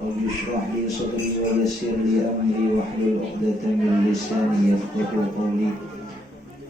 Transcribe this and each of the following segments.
رب اشرح لي صدري ويسر لي أمري واحلل عقدة من لساني يفقهوا قولي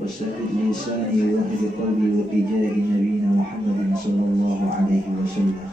وثبت لساني واهد قلبي وبجاه نبينا محمد صلى الله عليه وسلم.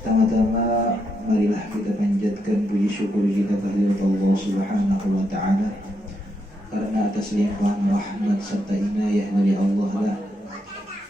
Pertama-tama marilah kita panjatkan puji syukur kita kehadirat Allah Subhanahu wa taala, karena atas limpahan rahmat serta inayah dari Allah lah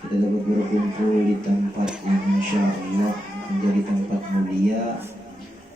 kita dapat berkumpul di tempat yang insyaallah menjadi tempat mulia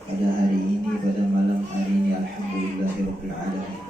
pada hari ini, pada malam hari ini. Alhamdulillahirabbil alamin.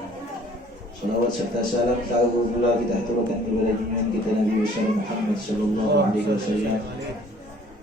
Salawat serta salam tahu pula kita aturkan kepada junjungan kita Nabi besar Muhammad sallallahu alaihi wasallam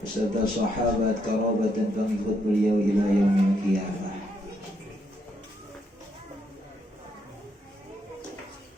beserta sahabat kerabat dan pengikut beliau ila yaumil qiyamah.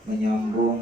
Menyambung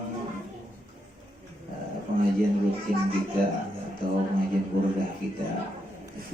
pengajian rutin kita atau pengajian burdah kita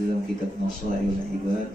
dalam kitab Nasaihul Ibad.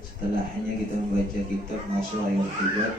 Setelahnya kita membaca kitab Nasaihul Ibad,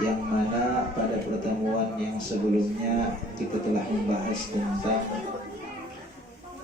yang mana pada pertemuan yang sebelumnya kita telah membahas tentang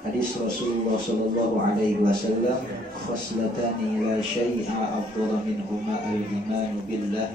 hadis Rasulullah sallallahu alaihi wasallam, khaslatani la syai'a afdala minhuma al-iman billah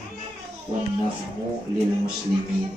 wan naf'u lil muslimin.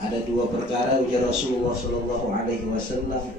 Ada dua perkara ujar Rasulullah sallallahu alaihi wasallam,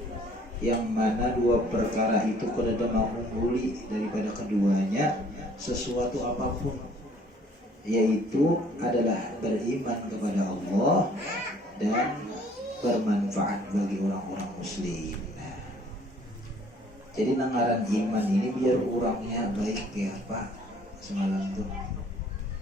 yang mana dua perkara itu kada mengungguli daripada keduanya sesuatu apapun, yaitu adalah beriman kepada Allah dan bermanfaat bagi orang-orang muslim. Jadi nangaran iman ini biar orangnya baik ya Pak. Semalam tuh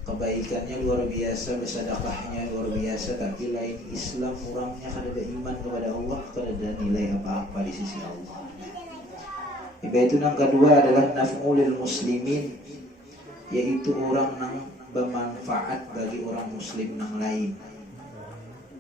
kebaikannya luar biasa, bersedekahnya luar biasa, tapi lain Islam orangnya kada ada iman kepada Allah, kada ada nilai apa-apa di sisi Allah. Itu yang kedua adalah naf'ulil muslimin, yaitu orang yang bermanfaat bagi orang muslim yang lain.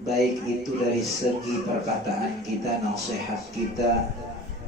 Baik itu dari segi perkataan kita, nasihat kita,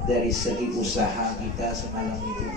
dari segi usaha kita semalam itu,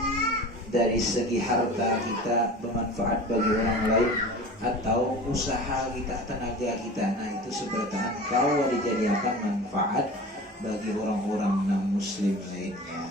dari segi harta kita bermanfaat bagi orang lain, atau usaha kita, tenaga kita. Nah itu seperti engkau dijadikan manfaat bagi orang-orang non-muslim lainnya.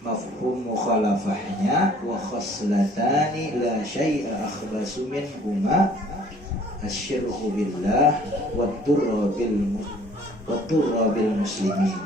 Mafhum mukhalafahnya wa khaslatani la syai'a akhbasu minhuma asyirku billah wadurra bil muslimin.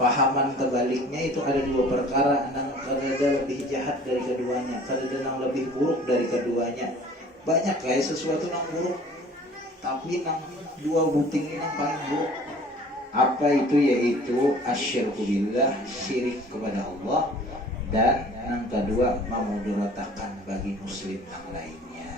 Pahaman kebaliknya itu ada dua perkara yang kadang lebih jahat dari keduanya, kadang lebih buruk dari keduanya. Banyak kayak sesuatu yang buruk, tapi yang dua buting ini yang paling buruk. Apa itu? Yaitu asyirku billah, syirik kepada Allah, dan yang kedua memudaratakan bagi muslim yang lainnya.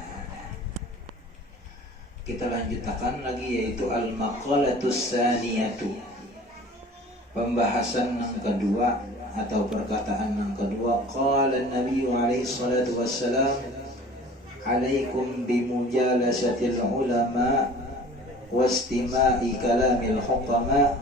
Kita lanjutkan lagi, yaitu al-maqalatus saniyatu, pembahasan yang kedua atau perkataan yang kedua. Qala Nabi alaihi salatu wassalam, alaikum bimujalasatil ulama wastima'i kalamil hukama,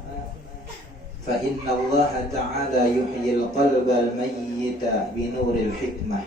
fa inna Allah ta'ala yuhyil qalbal mayyita binuril hikmah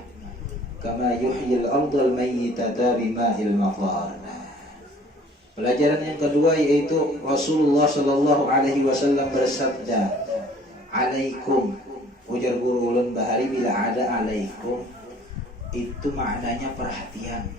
kama yuhyil ardal mayyitata bima'il matar. Pelajaran yang kedua yaitu Rasulullah sallallahu alaihi wasallam bersabda, alaikum, ujar guru ulun bahari, bila ada alaikum itu maknanya perhatian.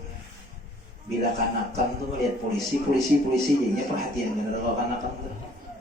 Bila kanakan tuh melihat polisi jadinya perhatian kan kalau kanakan tuh.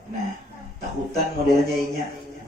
Nah, takutan modelnya inya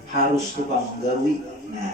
harus tukang gawi. Nah,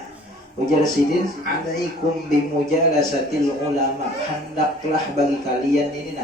ujar sidin, alaikum bimujalasatil ulama, hendaklah bagi kalian ini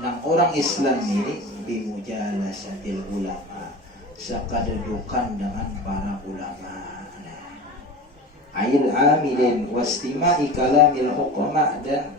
nang orang Islam ini bimujalasatil ulama, sakadudukan dengan para ulama. Ail amilin wastima'i kalamil hukama, dan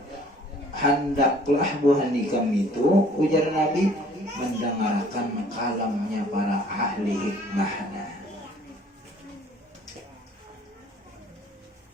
hendaklah buhan nikam itu, ujar Nabi, mendengarkan kalamnya para ahli hikmah.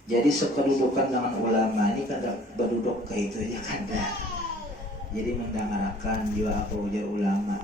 Jadi sekedudukan dengan ulama ini kada berduduk kayak itu aja kada. Jadi mendengarkan juga apa ujar ulama.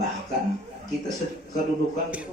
Bahkan kita kedudukan itu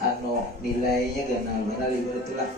adalah nilainya gana libur itulah.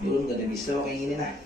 Belum gak ada bisa kayak gini nah.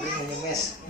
Ini menyemes.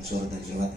sponsor tadi lewat.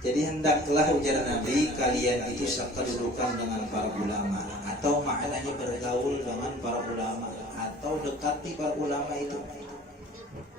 Jadi hendaklah ujar Nabi kalian itu sekedudukan dengan para ulama, atau maknanya bergaul dengan para ulama, atau dekati para ulama itu.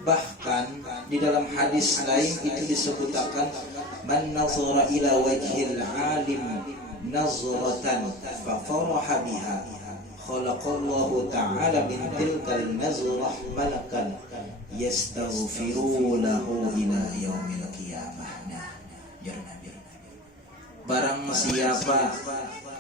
Bahkan di dalam hadis lain itu disebutkan man nazara ila wajhil alim nazratan fa faraha biha khalaqallahu ta'ala min tilkal nazrah malakan yastaghfiru lahu ila yaumil qiyamah. Barang siapa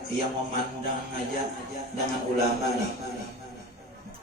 yang memandang aja dengan ulama nih,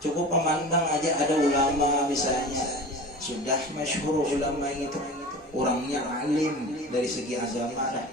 cukup memandang aja ada ulama misalnya, sudah masyhur ulama itu, orangnya alim dari segi agama dah,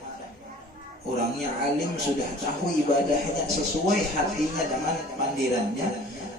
orangnya alim, sudah tahu ibadahnya sesuai hatinya dengan pandirannya,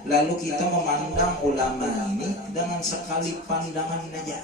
lalu kita memandang ulama ini dengan sekali pandangan aja,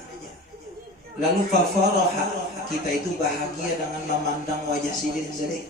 lalu fafaraha, kita itu bahagia dengan memandang wajah sidin tadi,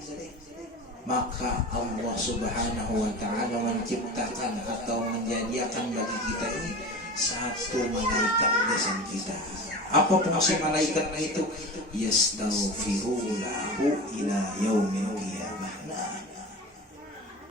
maka Allah Subhanahu wa ta'ala menciptakan atau menjadikan bagi kita ini satu malaikat bersama kita. Apa fungsi malaikat itu? Yastaghfiru lahu ila yaumil qiyamah. Nah,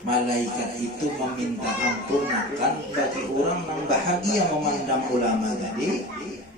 malaikat itu meminta ampun akan bagi orang yang bahagia memandang ulama tadi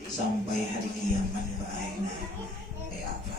sampai hari kiamat. Kayak apa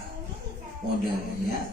modalnya?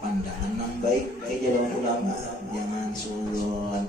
Pandangan yang baik kayak jalan ulama, jangan sulon.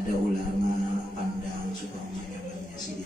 Ada ulama pandang suka menyamannya sih.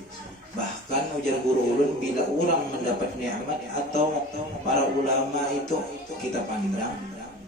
Bahkan ujar guru ulun, bila orang mendapat nikmat atau para ulama itu kita pandang,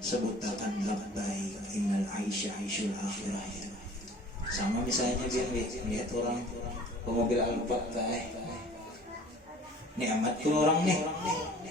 sebutakan labbaik innal aisha aishul akhirah. Sama misalnya lihat orang pemobil Alphard nikmat kalau orang nih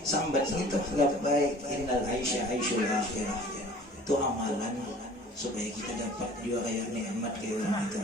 sambat itu labbaik innal aisha aishul akhirah. Itu amalan supaya kita dapat juga kayak nikmat kayak orang itu.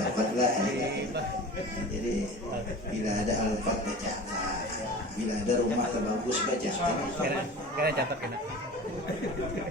Dapatlah. Jadi bila ada Alphard baca, bila ada rumah terbagus baca. Kena catat kena.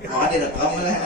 Mau direkam lah.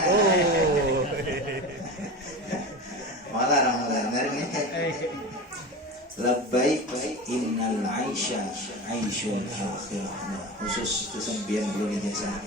Malah orang ini. Labbaik innal aisha aishul akhirah. Khusus kesempian perlu dijelaskan.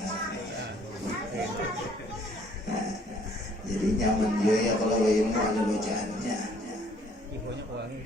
Jadi nyaman juga ya kalau ilmu ada bacaannya.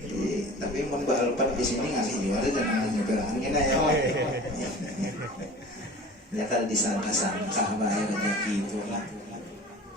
Jadi, tapi membahal Alphard di sini ngasih juara jangan nyeberangan ya. Ya kalau disangka-sangka bahaya rezeki itu lah.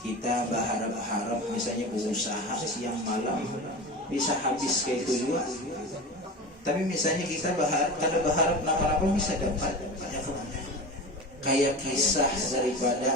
Kita berharap misalnya berusaha siang malam bisa habis kayak itu juga. Tapi misalnya kita berharap apa bisa dapat banyak. Kayak kisah daripada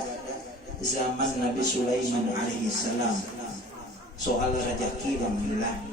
zaman Nabi Sulaiman alaihissalam soal rezeki yang hilang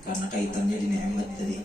karena kaitannya di nikmat tadi.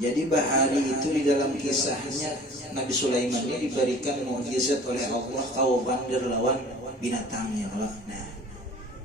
Jadi bahari itu di dalam kisahnya Nabi Sulaiman ini diberikan mukjizat oleh Allah kau bandir lawan binatangnya. Nah,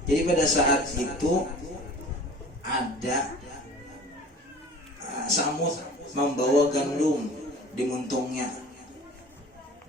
jadi pada saat itu ada samud membawa gandum di muntungnya.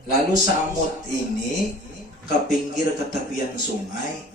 Lalu samud ini ke pinggir ke tepian sungai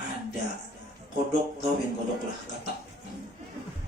ada kodok, tahu yang kodok lah, katak.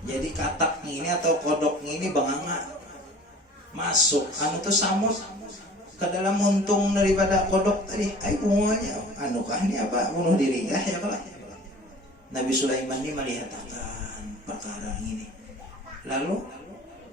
Jadi kataknya ini atau kodoknya ini banganga masuk tuh samud ke dalam muntung daripada kodok tadi. Bunganya kan ini apa, bunuh diri ya kalau Nabi Sulaiman ini melihat akan perkara ini. Lalu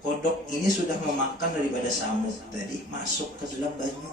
kodok ini sudah memakan daripada samud tadi, masuk ke dalam banyu.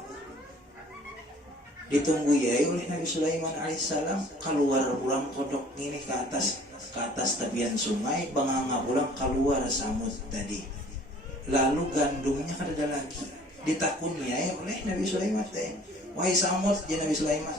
Ditunggu ya oleh Nabi Sulaiman alaihissalam, keluar pulang kodok ini ke atas tepian sungai, banganga pulang keluar samud tadi. Lalu gandumnya ada lagi. Ditakunya oleh Nabi Sulaiman teh, wahai samud ya Nabi Sulaiman,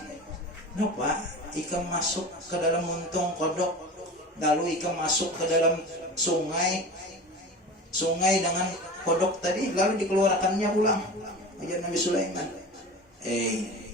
kenapa ikan masuk ke dalam muntung kodok, lalu ikan masuk ke dalam sungai dengan kodok tadi, lalu dikeluarkannya pulang. Ajar Nabi Sulaiman,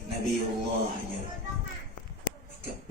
Nabiullah aja,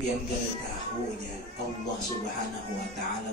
yang gak tahu ya Allah Subhanahu wa ta'ala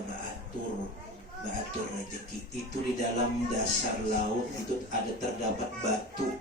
baatur rezeki itu di dalam dasar laut itu terdapat batu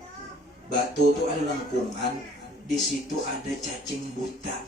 itu ada lengkungan, di situ ada cacing buta.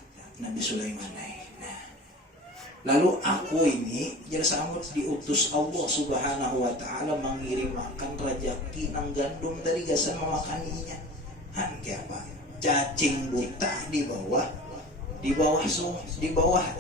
Nabi Sulaiman. Nah, lalu aku ini jasamut diutus Allah Subhanahu wa taala mengirim makan rejeki nang gandum dari gasan memakaninya. Han apa? Cacing buta di bawah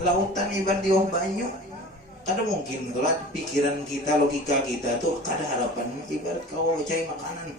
lautan ibarat di bawah banyu. Kada mungkin kalau pikiran kita, logika kita tuh kada harapan ibarat kau cari makanan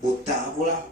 buta pulang.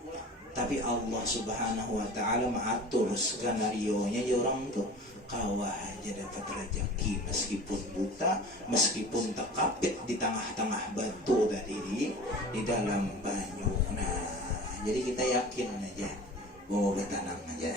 Tapi Allah Subhanahu wa taala mengatur skenario-nya ya orang tuh kawah aja dapat rezeki meskipun buta, meskipun terkapit di tengah-tengah batu tadi di dalam banyu. Nah, jadi kita yakin aja bahwa tenang aja.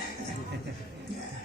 Nah.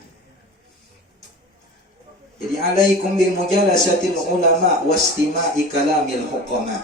Jadi alaikum bi mujalasatil ulama wastima'i kalamil hukama.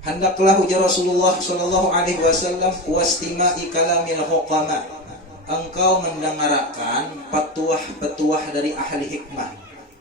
Hendaklah ujar Rasulullah sallallahu alaihi wasallam wastima'i kalamil hukama. Engkau mendengarkan petuah-petuah dari ahli hikmah.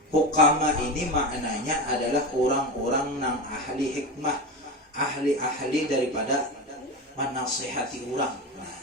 Hukama ini maknanya adalah orang-orang nang ahli hikmah, ahli-ahli daripada menasihati orang. Nah,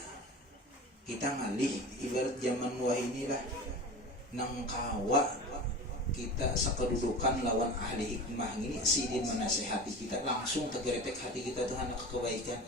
kita ngalih ibarat zaman wah inilah nang kawa kita sekedudukan lawan ahli hikmah ini sidin menasihati kita langsung tergeretek hati kita tuh anak kebaikan.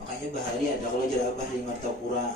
Makanya bahari ada kalau jerabah di Martapura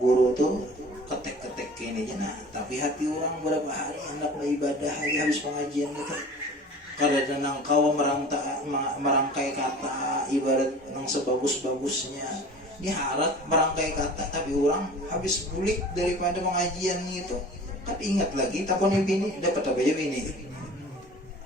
guru tuh ketek-ketek kene aja. Nah, tapi hati orang berapa hari hendak beribadah aja habis pengajian gitu. Kada nang kawa merangkai kata ibarat nang sebagus-bagusnya. Ini harap merangkai kata tapi orang habis bulik daripada pengajian gitu. Kan ingat lagi tapon bini dapat apa aja bini.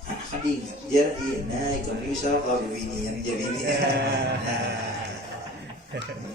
Anak kan ingat. Jadi naik kami bisa kalau bini yang jadi ini.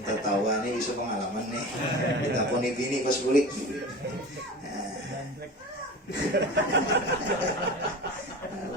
Tertawa nih bisa pengalaman nih. Ditapon bini pas bulik.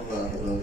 Allah.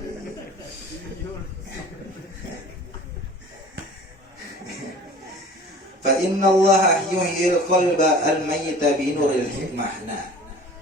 Fa inna Allah yuhyil qalba al-mayyita bi nuril hikmah. Nah,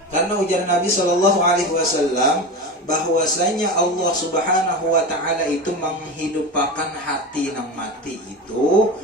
karena ujar Nabi sallallahu alaihi wasallam bahwasanya Allah Subhanahu wa taala itu menghidupkan hati nang mati itu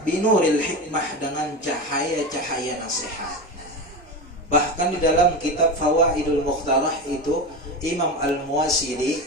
binuril hikmah dengan cahaya-cahaya nasihat. Bahkan di dalam kitab Fawaidul Mukhtarah itu Imam Al-Muwasili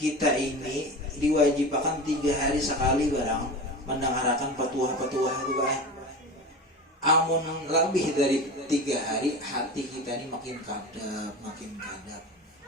kita ini diwajibkan 3 hari sekali barang mendengarkan petuah-petuah itu baik. Amun lebih dari 3 hari hati kita ini makin kadap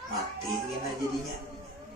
mati gina jadinya.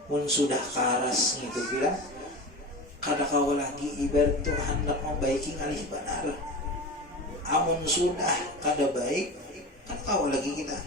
Pun sudah karas gitu bilang kada kau lagi ibarat tuh hendak membaiki ngalih benar. Amun sudah kada baik kan kau lagi kita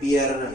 biar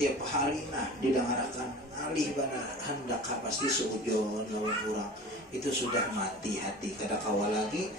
tiap hari nah didengarkan alih benar hendak pasti seujon lawan kurang itu sudah mati hati kada kau lagi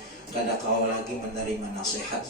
menerima nasihat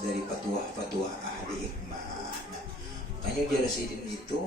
dari petuah ahli hikmah. Nah, makanya jelasin itu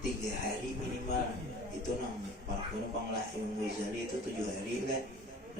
3 hari minimal itu nang para penumpang lah Imam Ghazali itu 7 hari lah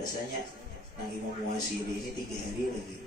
rasanya nang Imam Muwasili ini 3 hari lagi.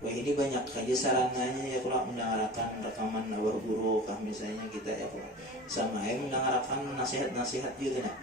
Wah ini banyak aja sarananya ya kalau mendengarkan rekaman abah guru kah misalnya kita ya kalau sama mendengarkan nasihat juga nah.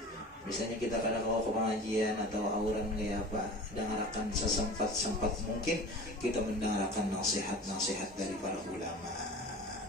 Misalnya kita kadang kalau ke pengajian atau auran kayak apa dengarkan sesempat mungkin kita mendengarkan nasihat dari para ulama.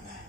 Nah,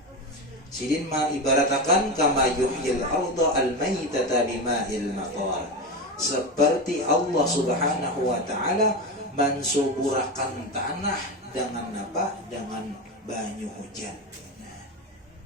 sidin ma ibaratakan kama yuhyil arda al-mayyitata bima'il matar. Seperti Allah Subhanahu wa taala mensuburakan tanah dengan apa? Dengan banyu hujan. Nah,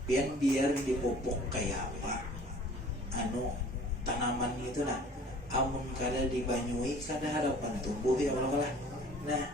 biar dipupuk kayak apa? Tanaman itu nah amun kada dibanyui kada harapan tumbuh ya Allah. Nah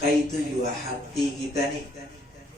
kayak itu juga hati kita nih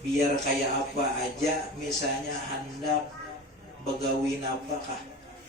biar kayak apa aja misalnya hendak begawin apakah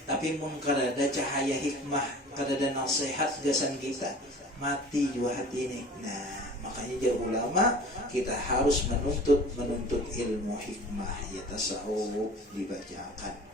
tapi mun kada ada cahaya hikmah kada ada nasihat gasan kita mati juga hati ini. Nah makanya dia ulama kita harus menuntut ilmu hikmah ya tasawuf dibacakan.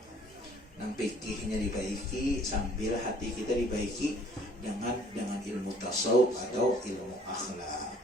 Dan fikihnya dibaiki sambil hati kita dibaiki dengan ilmu tasawuf atau ilmu akhlak.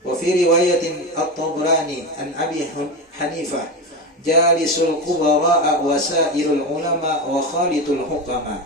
Wa fi riwayatin At-Tabrani an Abi Hanifah jalisul kubara wa sairul ulama wa khalitul hukama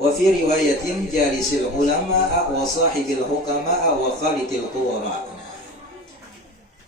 Wa fi riwayatin jalisil ulama wa sahibil hukama wa khalitil qura.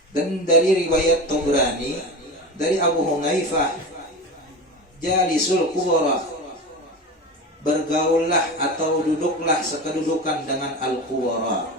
Dan dari riwayat Tabrani dari Abu Hunaifah, jalisul qura, bergaullah atau duduklah sekedudukan dengan al-qura.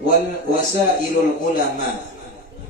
Wal wasailul ulama,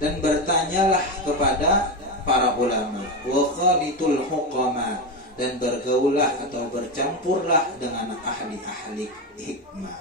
dan bertanyalah kepada para ulama. Wa khalitul hukama, dan bergaullah atau bercampurlah dengan ahli-ahli hikmah.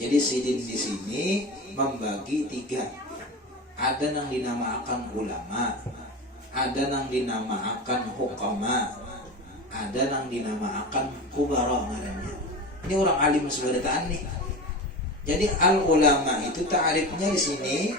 Jadi sidin di sini membagi 3. Ada yang dinamakan ulama, ada yang dinamakan hukama, ada yang dinamakan kubara namanya. Ini orang alim sebadataan nih. Jadi al ulama itu ta'rifnya di sini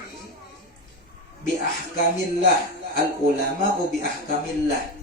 bi ahkamillah, al ulama bi ahkamillah.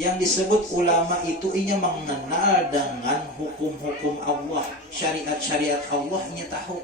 Yang disebut ulama itu inya mengenal dengan hukum-hukum Allah, syariat-syariat Allah inya tahu.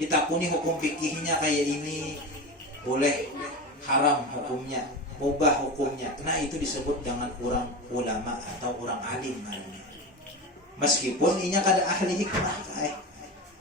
Ditakuni hukum fikihnya kayak ini, boleh, haram hukumnya, mubah hukumnya. Nah itu disebut dengan orang ulama atau orang alim namanya. Meskipun inya kada ahli hikmah,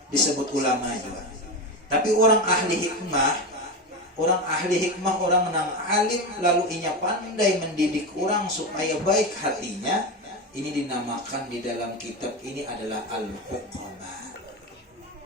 disebut ulama juga. Tapi orang ahli hikmah, orang nang alim lalu inya pandai mendidik orang supaya baik hatinya, ini dinamakan di dalam kitab ini adalah al-hukama.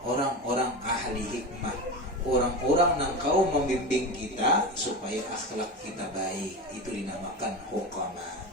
Orang-orang ahli hikmah, orang-orang nang kau membimbing kita supaya akhlak kita baik, itu dinamakan hukama.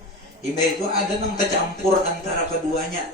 Itu ada nang tercampur antara keduanya.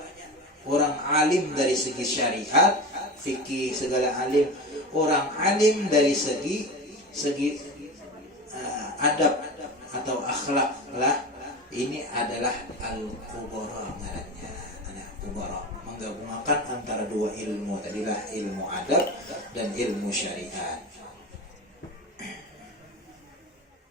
Orang alim dari segi syariat, fikih segala alim, orang alim dari segi adab atau akhlak lah, ini adalah al-kubara ngarannya. Kubara menggabungkan antara 2 ilmu tadilah, ilmu adab dan ilmu syariat.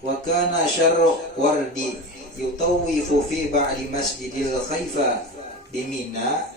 Wa kana syarru wardi yutawifu fi ba'di masjidil khaifa di Mina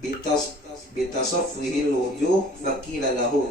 bitasaffihi wujuh faqila lahu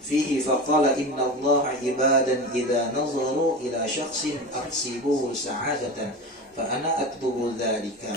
fihi faqala inna Allah ibadan idza nazaru ila syakhsin aqsibuhu sa'adatan fa ana atlubu dzalika.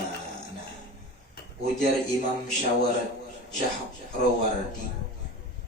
Ujar Imam Syahrawardi,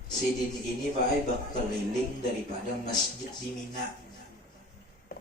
sidin ini pakai berkeliling daripada masjid di Mina.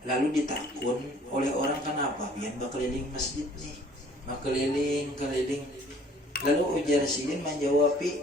Lalu ditakun oleh orang, kenapa pian berkeliling masjid nih, berkeliling-keliling. Lalu ujar sidin menjawabi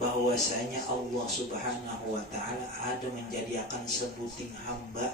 bahwasanya Allah Subhanahu wa taala ada menjadikan sebuting hamba,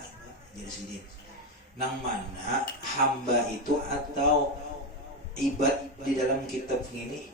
jadi sidin. Nang mana hamba itu atau ibad di dalam kitab ini,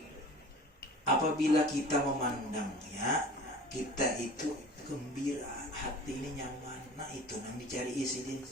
apabila kita memandangnya, kita itu gembira, hati ini nyaman. Nah itu yang dicari sidin.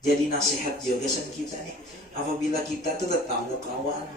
Jadi nasihat juga kita nih, apabila kita tuh tetamu kawan,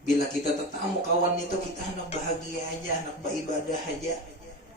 bila kita tetamu kawan itu kita hendak bahagia aja, hendak beribadah aja,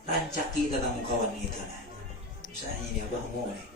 rancak kita tetamu kawan gitu. Nah misalnya ini abahmu nih,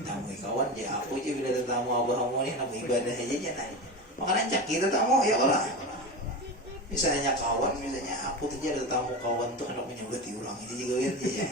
tamu kawan ya aku aja bila tetamu abahmu nih hendak beribadah aja nah, maka rancak kita tamu ya Allah. Misalnya kawan, misalnya aku tuh ada tamu kawan tuh hendak menyogoti orang itu juga kan ya,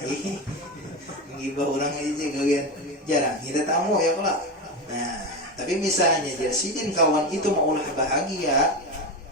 menggibah orang itu juga kan jarang kita tamu ya Allah. Nah tapi misalnya jadi sidin kawan itu maulah bahagia,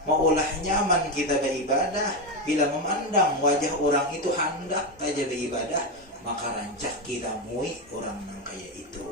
maulah nyaman kita beribadah, bila memandang wajah orang itu hendak aja beribadah, maka rancak kita mui orang yang kayak itu.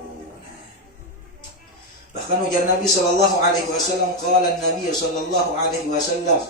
Bahkan ujar Nabi sallallahu alaihi wasallam, qala Nabi sallallahu alaihi wasallam,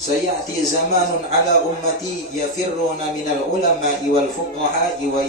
sayati zamanun ala ummati yafirruna minal ulama'i wal fuqaha'i wa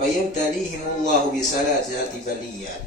fayabtalihimullahu bisalatati baliyat.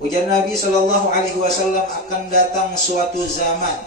Ujar Nabi sallallahu alaihi wasallam, akan datang suatu zaman,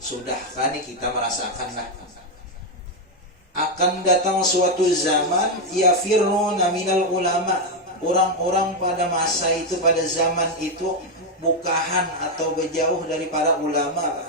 sudah kan kita merasakanlah, akan datang suatu zaman yafirruna minal ulama, orang-orang pada masa itu, pada zaman itu bukahan atau berjauh daripada ulama,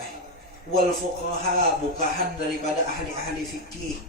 wal fuqaha, bukahan daripada ahli-ahli fikih.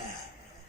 Nah,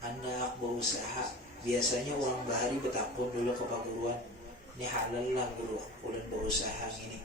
anda berusaha, biasanya orang bahari bertakun dulu ke paguruan, ini halal lah guru, ulun berusaha ini,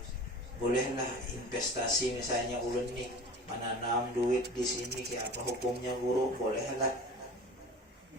bolehlah investasi misalnya ulun nih menanam duit di sini kayak apa hukumnya guru, bolehlah.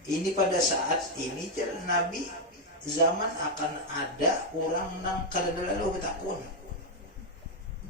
Ini pada saat ini jalan Nabi zaman akan ada orang nang kadadalalu betakun.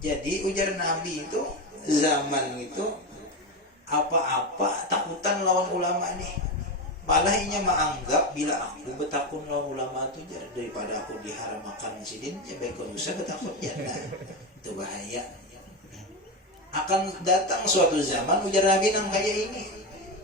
Jadi ujar Nabi itu zaman itu apa-apa takutan lawan ulama nih. Malah inya menganggap bila aku betakun lawan ulama itu daripada aku diharamakan sidin, ya baik usah betakun ya. Nah, itu bahaya. Akan datang suatu zaman ujar Nabi nang kayak ini.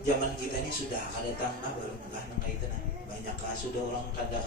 Zaman kita ini sudah akan datang baru nggak nang kayak itu nah. Banyak sudah orang kadang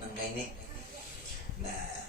nang kayak ini. Nah,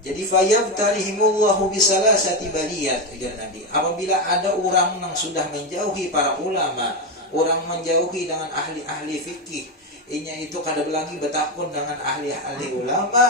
jadi fayabtalihimullahu bisalasati baliyat ujar Nabi. Apabila ada orang yang sudah menjauhi para ulama, orang menjauhi dengan ahli-ahli fikih, inya itu kada lagi bertakun dengan ahli-ahli ulama.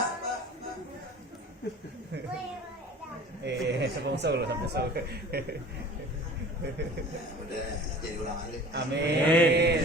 Seponsor loh. Udah jadi ulang alim. Amin.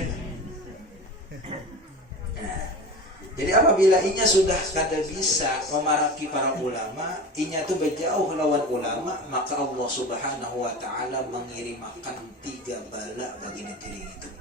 Nah, jadi apabila inya sudah kada bisa memaraki para ulama, inya tuh berjauh lawan ulama, maka Allah Subhanahu wa taala mengirimkan 3 bala bagi negeri itu.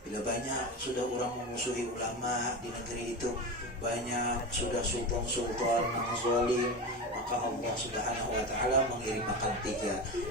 Bila banyak sudah orang memusuhi ulama di negeri itu, banyak sudah sultan-sultan yang zalim, maka Allah Subhanahu wa taala mengirimkan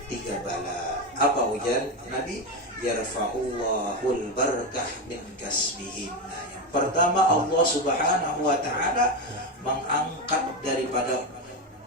tiga bala. Apa ujar Nabi? Yarfa'ullahul barakah min kasbihim. Nah, yang pertama Allah Subhanahu wa taala mengangkat daripada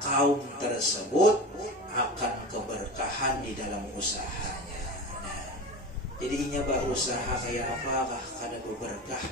kaum tersebut akan keberkahan di dalam usahanya. Nah, jadi inya berusaha kayak apakah kada berberkah.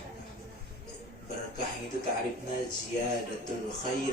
Berkah itu ta'rifna ziyadatul khair,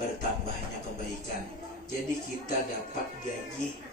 bertambahnya kebaikan. Jadi kita dapat gaji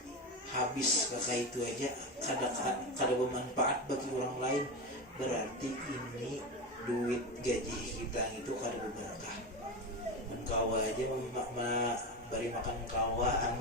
habis kakak itu aja kada bermanfaat bagi orang lain, berarti ini duit gaji kita itu kada berberkah. Kawa aja beri makan kawan,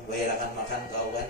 membayarkan makan kawan,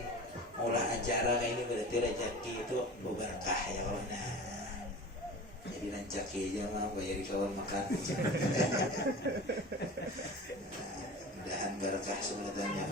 maulah acara kayak ini berarti rezeki itu berberkah ya kawan. Nah, jadi lancaki aja mah bayari kawan makan. Mudahan berkah sebenarnya.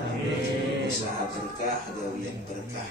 Usaha berkah, gawian berkah.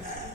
Nah,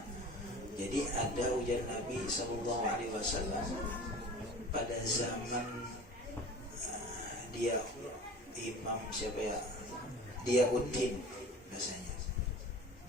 jadi ada ujar Nabi Sallallahu Alaihi Wasallam pada zaman dia imam siapa ya? Dia Uddin rasanya.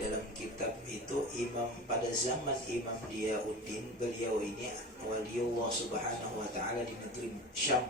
Dalam kitab itu imam pada zaman Imam Diyauddin, beliau ini waliullah Subhanahu wa taala di negeri Syam.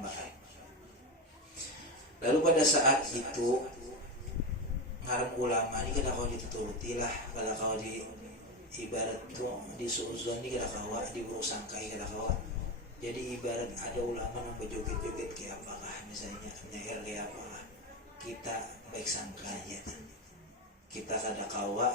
Lalu pada saat itu ngaran ulama ini kada kau dituruti lah, kada kau di ibarat tu di suuzon ini kada kau di sangkai kada kau. Jadi ibarat ada ulama yang berjoget-joget kayak apakah misalnya nyair kayak apakah, kita baik sangka aja. Kita kada kawa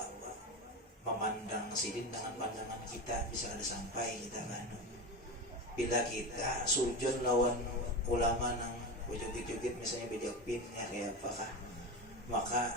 memandang sidin dengan pandangan kita bisa ada sampai kita kan. Bila kita sujud lawan ulama nang joget-joget misalnya bejapin ya kayak apakah, maka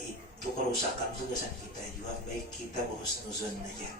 itu kerusakan tugasan kita juga. Baik kita berhusnuzon aja.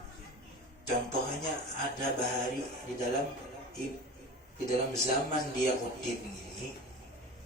Contohnya ada bahari di dalam zaman dia Uddin ini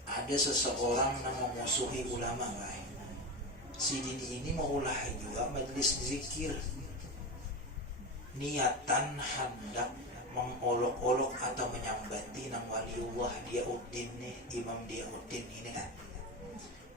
ada seseorang yang memusuhi ulama guys. Si Dini ini maulah juga majelis zikir, niatan hendak mengolok-olok atau menyambati nang waliullah dia Uddin nih, Imam dia Uddin ini kan.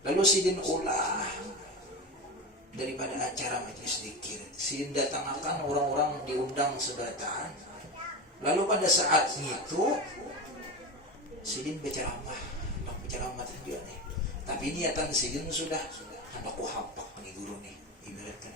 Lalu sidin ulah daripada acara majelis zikir, sidin datangkan orang-orang diundang sebatan. Lalu pada saat itu sidin berceramah juga nih. Tapi niatan sidin sudah anakku hapak nih guru nih, ibaratnya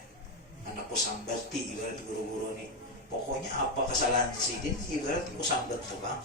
anakku sambati ibarat guru-guru nih. Pokoknya apa kesalahan sidin ibarat aku sambat tuh bang,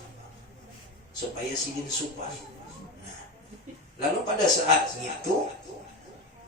supaya sidin supan. Nah, lalu pada saat itu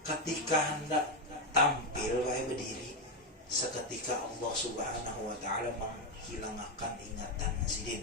ketika hendak tampil kayak berdiri, seketika Allah Subhanahu wa taala menghilangkan ingatan sidin.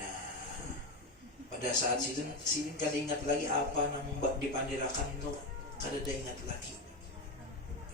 Nah, pada saat sidin kada ingat lagi apa nang dipandirakan tuh, kada ada ingat lagi.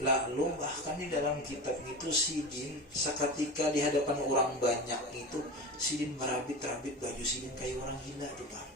Lalu bahkan di dalam kitab itu sidin seketika di hadapan orang banyak itu sidin merabit-rabit baju sidin kayak orang gila tuh pak.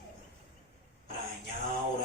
Ranyau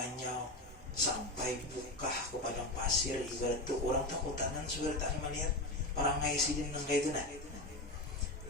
sampai buka ke padang pasir ibarat tuh orang takutanan sebenarnya melihat orang sidin nang kayak itu nah.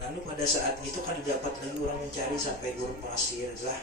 Lalu pada saat itu kan dapat lagi orang mencari sampai gurun pasir lah.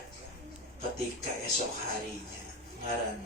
Ketika esok harinya ngaran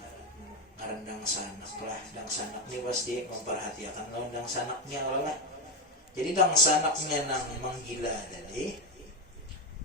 dang sanak lah, dang sanak ini pasti memperhatikan lawan dang sanaknya lah. Jadi dang sanaknya nang menggila dari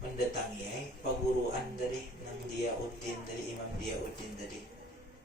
mendatangi paguruan dari nang Diauddin dari Imam Diauddin tadi,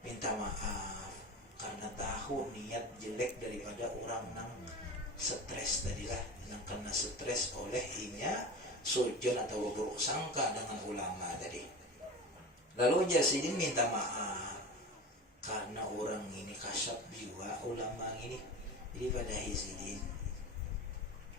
minta maaf karena tahu niat jelek daripada orang nang stres tadi lah, yang kena stres oleh inya sujon atau buruk sangka dengan ulama tadi. Lalu Jasidin minta maaf karena orang ini kasyaf juga ulama ini. Jadi pada Jasidin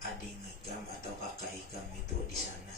adik Ikam atau kakak Ikam itu di sana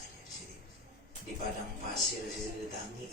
di padang pasir situ ditangi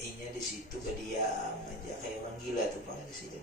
inya di situ berdiam aja kayak orang gila tuh bang di situ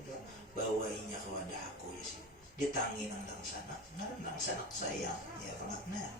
bawa inya ke wadah aku ya sih ditangi nang sanak nang sanak sayang ya kan. Nah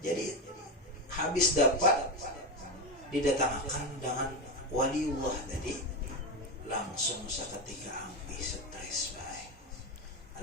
jadi habis dapat didatangkan dengan waliullah tadi langsung seketika hampir stres baik.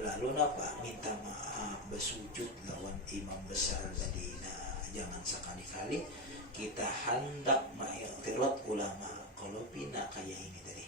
Lalu napa minta maaf bersujud lawan imam besar tadi. Nah jangan sekali-kali kita hendak mengiktirot ulama kalau pina kayak ini tadi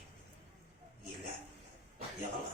gila ya kalau.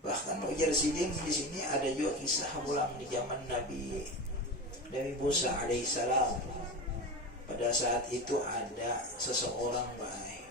Bahkan ujar sidin di sini ada juga kisah ulang di zaman Nabi Musa alaihissalam. Pada saat itu ada seseorang baik,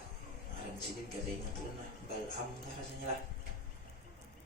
ada sidin kadang turun lah Bal'am rasanya lah.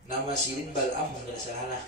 Nama sidin Bal'am nggak salah.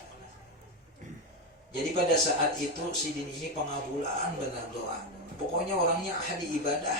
Jadi pada saat itu sidin ini pengabulan benar doa. Pokoknya orangnya ahli ibadah.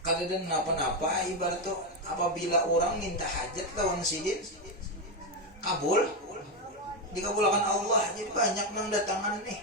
Kadang napa-napa ibarat tuh apabila orang minta hajat lawan sidin kabul dikabulkan Allah. Jadi banyak mendatangan nih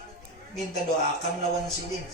minta doakan lawan sidin.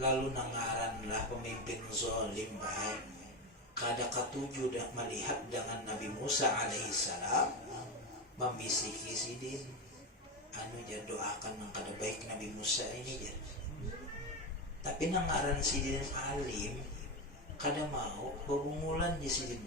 Lalu nangaranlah pemimpin zalim baik kada ketujuh dah melihat dengan Nabi Musa alaihissalam membisiki sidin anu jar doakan nang kada baik Nabi Musa ini jar. Tapi nangaran sidin alim kada mau bebungulan di sidin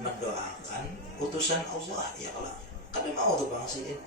mendoakan utusan Allah ya Allah. Kada mau tuh bang sidin.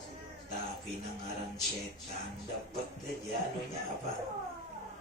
Tapi nangaran setan dapat aja anunya apa?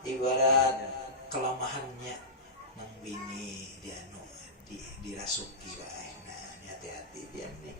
Ibarat kelemahannya nang bini dia dirasuki baik. Nah ini hati-hati dia nih.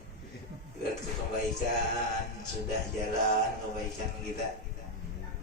Ibarat kebaikan sudah jalan kebaikan kita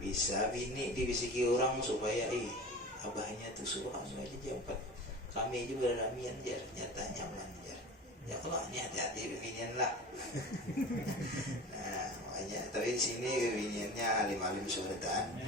bisa bini dibisiki orang supaya abahnya tuh suruh aja jemput kami juga ramian jar nyata nyaman jar ya kalau ini hati-hati bibinian lah. Nah makanya tapi di sini bibiniannya alim-alim seberatan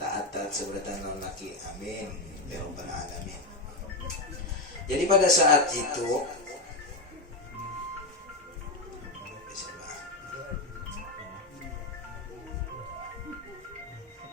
taat seberatan non laki amin ya rabbal alamin. Jadi pada saat itu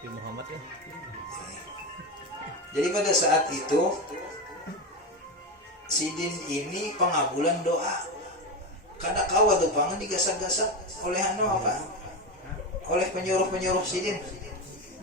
Muhammad ya. Jadi pada saat itu sidin ini pengabulan doa. Kada kawa tuh pangan digasak-gasak oleh apa? Oleh penyuruh-penyuruh sidin.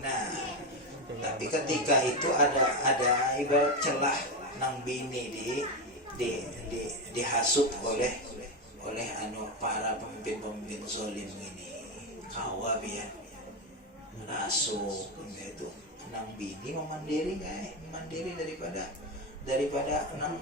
Nah, tapi ketika itu ada ibarat celah nang bini dihasut oleh para pemimpin zalim ini. Kawa biar rasuk itu nang bini memandiri daripada nang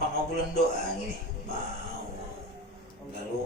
pengabulan doa ini mau. Lalu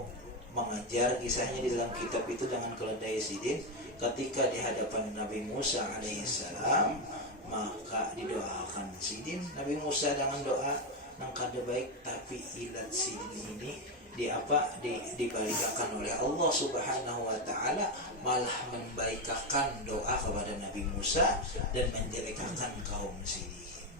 mengajar kisahnya di dalam kitab itu dengan keledai sidin ketika di hadapan Nabi Musa alaihissalam maka didoakan sidin Nabi Musa dengan doa nang kada baik tapi ilat sidin ini dibalikkan oleh Allah Subhanahu wa taala malah membaikkan doa kepada Nabi Musa dan menjelekkan kaum sidin.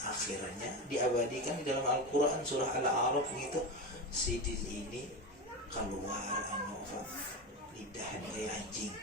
Akhirnya diabadikan di dalam Al-Qur'an surah Al-A'raf gitu sidin ini keluar lidah kayak anjing.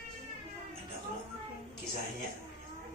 Ada kalau kisahnya.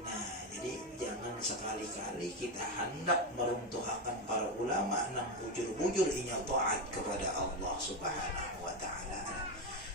Nah, jadi jangan sekali-kali kita hendak meruntuhkan para ulama nang bujur-bujur inya taat kepada Allah Subhanahu wa taala.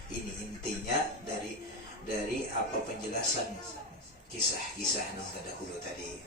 Ini intinya dari apa penjelasan kisah-kisah nang terdahulu tadi.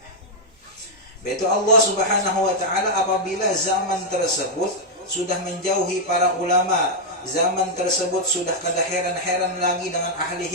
Yaitu Allah Subhanahu wa taala apabila zaman tersebut sudah menjauhi para ulama, zaman tersebut sudah kada heran-heran lagi dengan ahli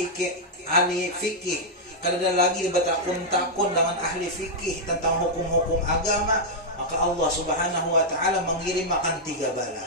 fikih, kada lagi bertakun-takun dengan ahli fikih tentang hukum-hukum agama, maka Allah Subhanahu wa taala mengirim makan 3 bala.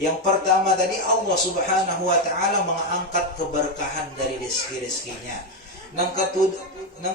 Yang pertama tadi Allah Subhanahu wa taala mengangkat keberkahan dari rezeki-rezekinya. Yang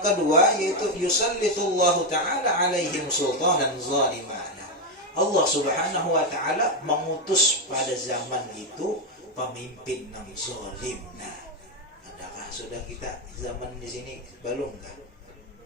kedua yaitu yusallitullahu ta'ala alaihim sultanan zalimana. Allah Subhanahu wa ta'ala mengutus pada zaman itu pemimpin yang zalim. Nah, adakah sudah kita zaman di sini belum kan?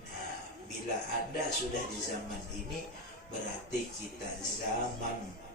Nah, bila ada sudah di zaman ini berarti kita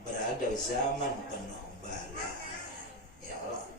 berada zaman penuh bala. Ya Allah.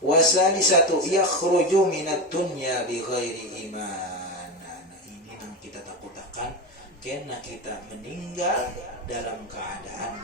Wasalisatu yakhruju minad dunya bighairi iman. Nah, ini yang kita takutkan karena kita meninggal dalam keadaan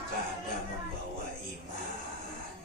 membawa iman.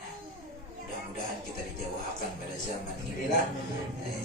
Mudah-mudahan kita dijauhkan pada zaman inilah.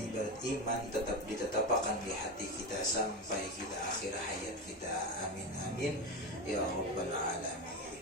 Ibarat iman tetap ditetapkan di hati kita sampai kita akhir hayat kita. Amin amin ya rabbal alamin.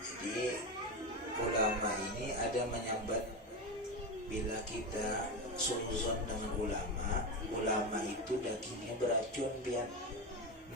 Jadi ulama ini ada menyambat bila kita suzon dengan ulama itu dagingnya beracun, biar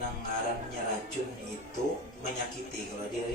nangarannya racun itu menyakiti kalau dia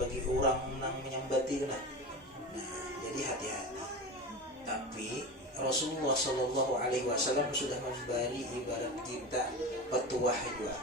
bagi orang nang menyambati nah jadi hati-hati. Tapi Rasulullah Shallallahu Alaihi Wasallam sudah memberi ibarat kita petuah juga.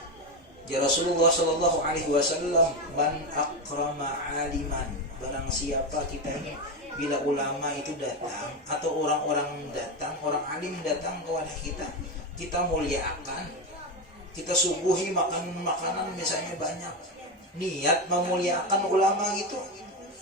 Ya Rasulullah Shallallahu Alaihi Wasallam man akrama aliman, barang siapa kita ini bila ulama itu datang atau orang-orang datang, orang alim datang kepada kita muliakan, kita suguhi makanan misalnya banyak, niat memuliakan ulama itu,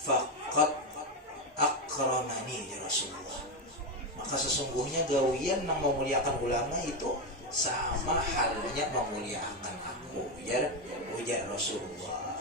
faqad akramani ya Rasulullah, maka sesungguhnya gawian yang memuliakan ulama itu sama halnya memuliakan aku, ujar Rasulullah.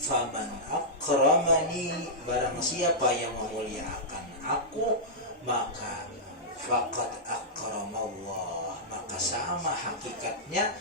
Faman akramani, barang siapa yang memuliakan aku, maka faqad akramallah, maka sama hakikatnya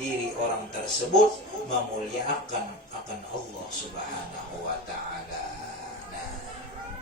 diri orang tersebut memuliakan akan Allah Subhanahu wa taala. Nah,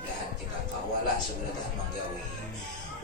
dan kita kawalah sebenarnya menggawi.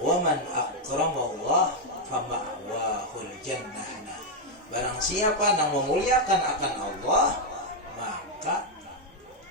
Wa man akramallah fama'wahul jannah. Nah, barang siapa yang memuliakan akan Allah, maka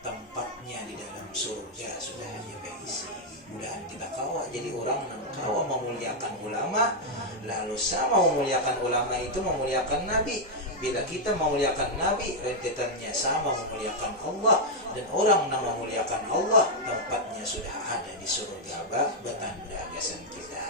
tempatnya di dalam surga sudah hanya berisi. Mudahan kita kawa jadi orang yang kawa memuliakan ulama, lalu sama memuliakan ulama itu memuliakan Nabi. Bila kita memuliakan Nabi, rentetannya sama memuliakan Allah, dan orang yang memuliakan Allah tempatnya sudah ada di surga betanda gasan kita.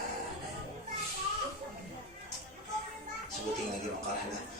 Sebutin lagi makalah.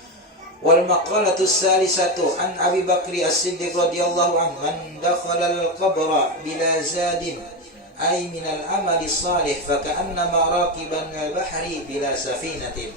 Wal maqalatu salisatu an Abi Bakri As-Siddiq radhiyallahu anhu man dakhala al-qabra bila zadin ay min al-amali salih fa ka'annama raqiban al-bahri bila safinatin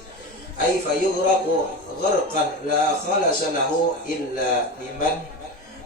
ay fayughraqu gharqan la khalasa lahu illa liman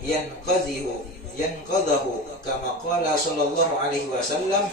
yanqadhahu kama qala sallallahu alaihi wasallam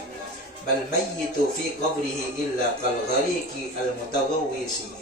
bal mayyitu fi qabrihi illa kal ghariqi al-mutaghawwisi.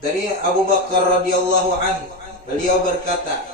Dari Abu Bakar radhiyallahu anhu, beliau berkata,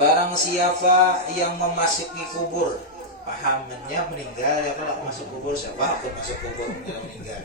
barang siapa yang memasuki kubur, pahamannya meninggal ya, kalau masuk kubur siapa akan masuk kubur dia meninggal.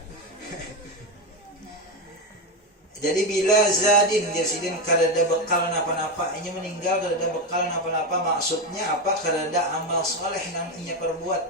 Jadi bila zadin jasidin kadada bekal napa-napa, ini meninggal kadada bekal napa-napa, maksudnya apa? Kadada amal soleh yang ia perbuat,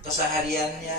kesehariannya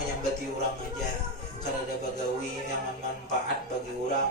menyambati orang aja, kadada bagawi yang manfaat bagi orang,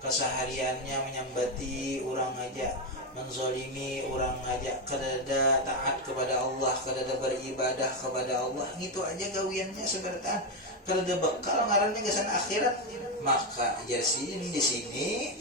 kesehariannya menyambati orang aja, menzolimi orang aja, kadada taat kepada Allah, kadada beribadah kepada Allah, gitu aja gawiannya sebenarnya, kadada bekal ngarannya kesan akhirat. Maka jadi di sini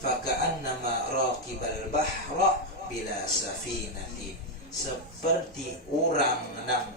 faka'annama raqibal bahra bila safinati, seperti orang nang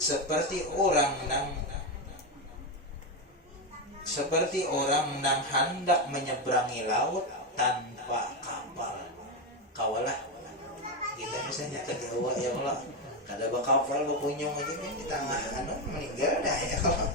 seperti orang nang hendak menyeberangi laut tanpa kapal. Kawalah kita misalnya ke Jawa ya Allah, kada bakapal bakunyong aja kan di tengah meninggal dah ya kalau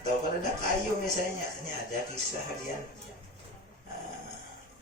atau kalau ada kayu misalnya, ini ada kisah kalian.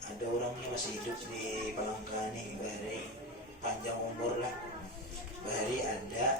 Ada orangnya masih hidup di Palangkaraya, bahari panjang umur lah, bahari ada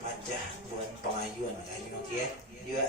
pacah bulan pengajuan kayu ya juga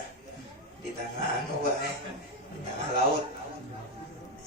di tengah di tengah laut.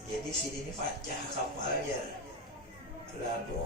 Jadi sini pacah kapal ya, lalu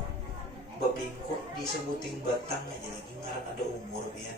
bebingkut disebutin batang aja lagi ngaran ada umur ya.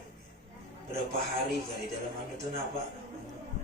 Berapa hari kali dalam itu napa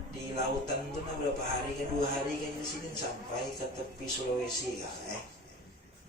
di lautan itu berapa hari kan 2 hari kan di sini sampai ke tepi Sulawesi kan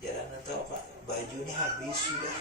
jalan atau apa bajunya habis sudah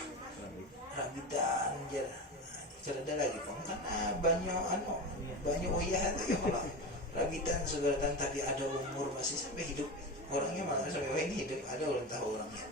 rabitan jalan cerdas lagi karena banyak uyah itu ya kalau rabitan seberatan tapi ada umur masih sampai hidup orangnya malah sampai ini hidup ada ulang tahun orangnya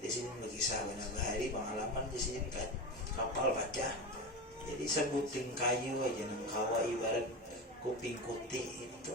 di sini berkisah banyak hari pengalaman di sini kan kapal pecah. Jadi sebutin kayu aja nang kawa ibarat kuping kuti itu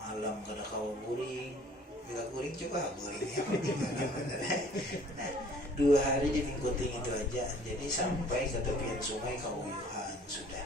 malam kada kawa guring bila guring coba guringnya nah 2 hari di pingkuting itu aja jadi sampai ke tepian sungai Kawuyuhan sudah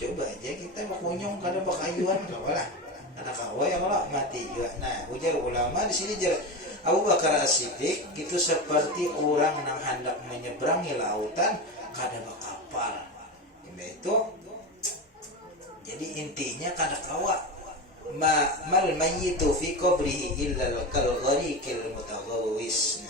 coba aja kita bakunyong kada bakayuan kawalah kada kawa ya kalau mati juga. Nah ujar ulama di sini Abu Bakar As-Siddiq itu seperti orang yang hendak menyeberangi lautan kada bakapal itu. Jadi intinya kada kawa mal mayyitu fi qabrihi illa kal ghariqil mutaghawwis.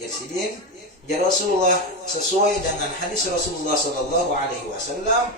Jadi ya Rasulullah sesuai dengan hadis Rasulullah sallallahu alaihi wasallam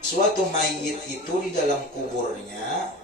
suatu mayit itu di dalam kuburnya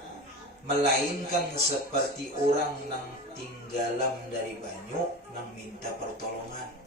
melainkan seperti orang yang tinggalan dari banyu yang minta pertolongan.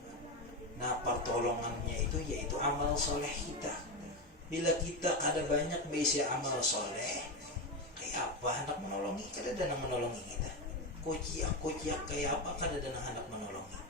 Nah pertolongannya itu yaitu amal soleh kita. Bila kita ada banyak biasa amal soleh, kayak apa hendak menolongi? Kada ada yang menolongi kita. Kuciak kayak apa? Kada ada yang hendak menolongi.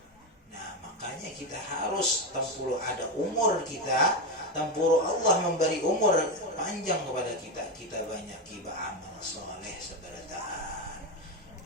Nah makanya kita harus tempuru ada umur kita, tempuru Allah memberi umur panjang kepada kita. Kita banyak ibadah amal soleh seberatan.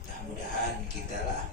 Mudah-mudahan kita lah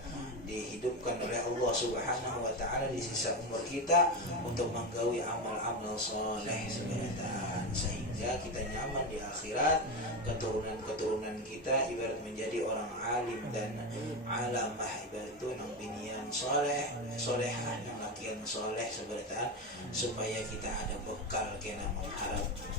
dihidupkan oleh Allah Subhanahu wa taala di sisa umur kita untuk menggawi amal-amal soleh sebenarnya sehingga kita nyaman di akhirat, keturunan kita ibarat menjadi orang alim dan alamah ibarat itu nang binian solehah yang lakian soleh sebenarnya supaya kita ada bekal kena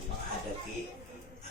menghadapi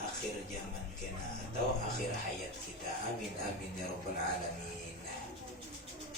akhir zaman kena atau akhir hayat kita. Amin amin ya rabbal alamin.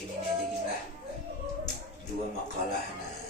Ini aja kita 2 makalah. Nah,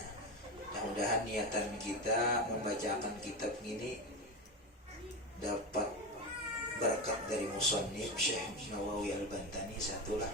mudah-mudahan niatan kita membacakan kitab ini dapat berkat dari musannif Syekh Nawawi Al-Bantani satulah.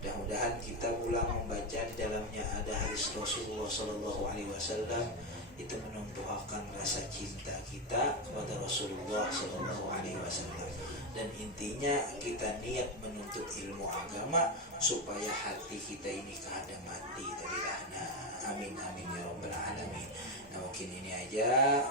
Mudah-mudahan kita pulang membaca di dalamnya ada hadis Rasulullah sallallahu alaihi wasallam itu menumbuhkan rasa cinta kita kepada Rasulullah sallallahu alaihi wasallam. Dan intinya kita niat menuntut ilmu agama supaya hati kita ini kada mati tadilah. Nah, amin amin ya rabbal alamin. Nah, mungkin ini aja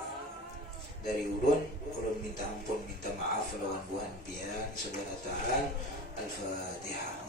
dari ulun minta ampun, minta maaf lawan Tuhan pian saudara taala. Al-Fatihah.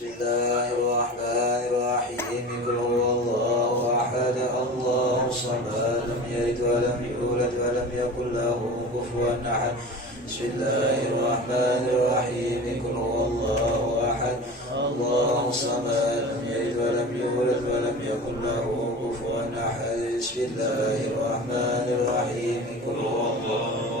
Bismillahirrahmanirrahim. Qul huwallahu ahad, Allahus samad, lam yalid wa lam yulad wa lam yakul lahu kufuwan ahad. Bismillahirrahmanirrahim. Qul huwallahu ahad, Allahus samad, lam yalid wa lam yulad wa lam yakul lahu kufuwan ahad. Bismillahirrahmanirrahim. Qul huwallahu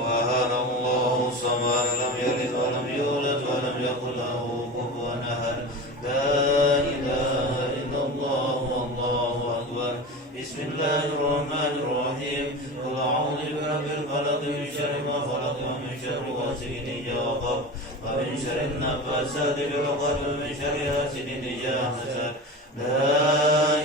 ahad, Allahus samad, lam yalid wa lam yulad wa lam yakul lahu kufuwan ahad. La ilaha illallah wallahu akbar. Bismillahirrahmanirrahim. Qul a'udzu birabbil falaq min syarri ma khalaq wa min syarri ghasiqin idza waqab wa min syarri an-naffasati fil 'uqad wa min syarri hasidin idza hasad. La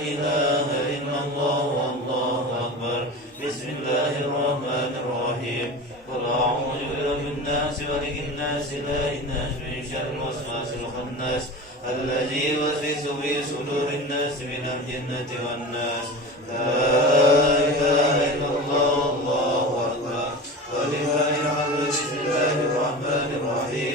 ilaha illallah wallahu akbar. Bismillahirrahmanirrahim. Qul a'udzu birabbin nas malikin nas ilahin nas min syarril waswasil khannas الذي يوسوس في صدور الناس من الجنة والناس. لا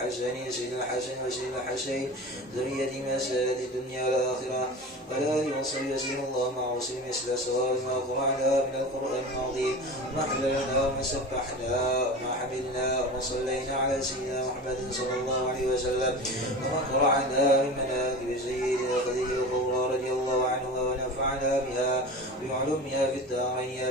الحسن سيد الحسن وسيد الحسين ذرية مسالة الدنيا والآخرة ولا يوصل وسيل الله مع وسيل مثل سواء ما قرأنا من القرآن العظيم ما حللنا وما سبحنا وما حملنا وما صلينا على سيدنا محمد صلى الله عليه وسلم وما قرأنا من مناكب سيدنا خديجة الكبرى رضي الله عنها ونفعنا بها بعلومها في الدارين يا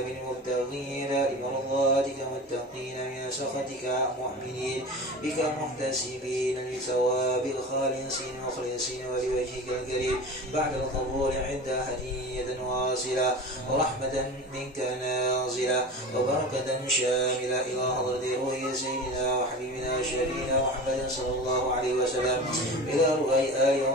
بالمبتغين لمرضاتك متقين من سخطك مؤمنين بك محتسبين لثواب الخالصين مخلصين ولوجهك الكريم بعد القبول عند هدية واصلة ورحمة منك نازلة وبركة شاملة إلى حضرة روح سيدنا وحبيبنا شرينا محمد صلى الله عليه وسلم إلى روح آله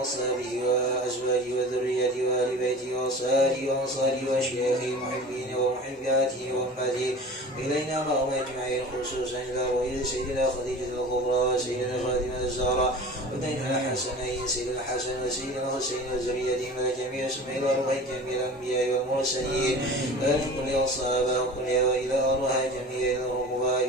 وصحبه وأزواجه وذريته وآل بيته وصاله وأنصاره وشيخه محبين ومحباته وأمته إلينا معهم أجمعين خصوصا إلى روح سيدنا خديجة الكبرى وسيدنا فاطمة الزهراء وبيننا الحسنين سيدنا الحسن وسيدنا الحسين وذريتهم الجميع ثم إلى روح جميع الأنبياء والمرسلين آل كل أصحابه وكل وإلى أرواح جميع الرقباء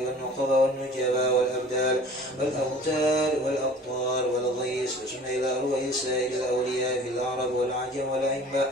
والنقباء والنجباء والأبدال والأوتار والأبطار والغيث ثم إلى أرواح سائر الأولياء في العرب والعجم والأئمة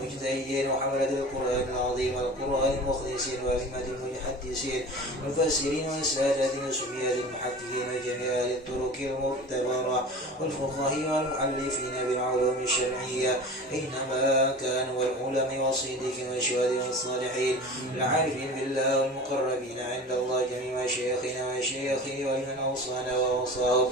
المجتهدين وحملة القرآن العظيم والقرآن المخلصين وأئمة المحدثين والمفسرين والسادة والصوفية المحققين وجميع أهل الطرق المعتبرة والفقهاء والمؤلفين بالعلوم الشرعية أينما كانوا والعلماء والصديقين والشهداء والصالحين العارفين بالله والمقربين عند الله جميع مشايخنا ومشايخه ولمن أوصانا وأوصاه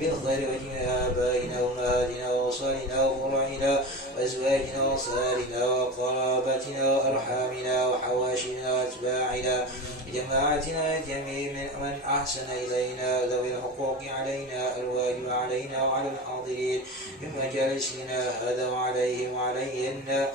بالخير وجميع آبائنا وأمهاتنا وأوصالنا وفروعنا وأزواجنا وأصهارنا وقرابتنا وأرحامنا وحواشينا وأتباعنا جماعتنا جميع من أحسن إلينا ذوي الحقوق علينا الواجب علينا وعلى الحاضرين من مجالسنا هذا وعليهم وعليهن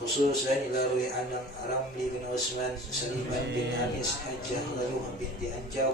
خصوصا إلى روي عن رملي بن عثمان سليمان بن أنيس حجة غلوه بنت أنجاو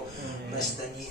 مستني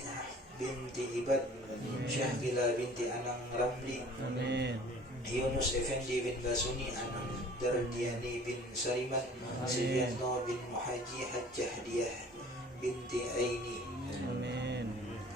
بنت إبد شهقلا بنت أنم رملي يونس إفندي بن باسوني أنم دردياني بن سليمان سيدنا بن محجي حجة هدية بنت أيني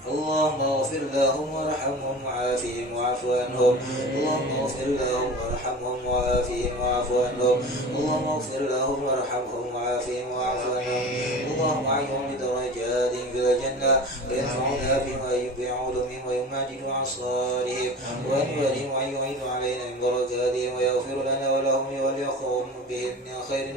اللهم اغفر لهم وارحمهم وعافهم واعف عنهم اللهم اغفر لهم وارحمهم وعافهم واعف عنهم اللهم اغفر لهم وارحمهم وعافهم واعف عنهم اللهم اعينهم بدرجات في الجنة وينفعنا بهم وينفع علومهم ويماجد أنصارهم وأنوارهم وأن يعيد علينا من بركاتهم ويغفر لنا ولهم وليقوم بهم من خير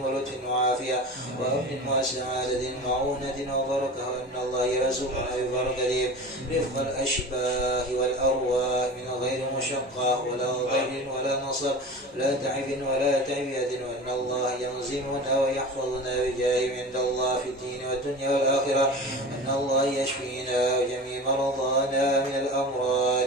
ولطف وعافية وأمن وسعادة ومعونة وبركة وأن الله يرزقنا ببركتهم رفق الأشباه والأرواح من غير مشقة ولا ضير ولا نصب لا تعب ولا تعبية وأن الله ينزمنا ويحفظنا بجاههم عند الله في الدين والدنيا والآخرة أن الله يشفينا وجميع مرضانا من الأمراض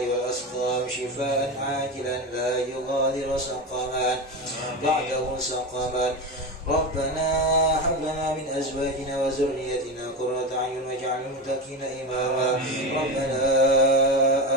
والأسقام شفاء عاجلا لا يغادر سقما بعده سقما ربنا هب لنا من أزواجنا وذريتنا قرة أعين واجعل المتقين إماما ربنا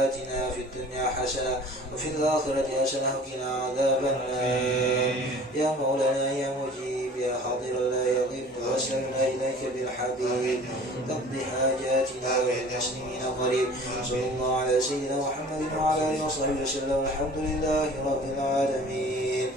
آتنا في الدنيا حسنة وفي الآخرة حسنة وقنا عذاب النار يا مولانا يا مجيب يا حاضر لا يغيب توسلنا إليك بالحبيب تقضي حاجاتنا والمسلمين قريب صلى الله على سيدنا محمد وعلى آله وصحبه وسلم الحمد لله رب العالمين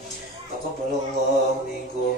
تقبل الله منكم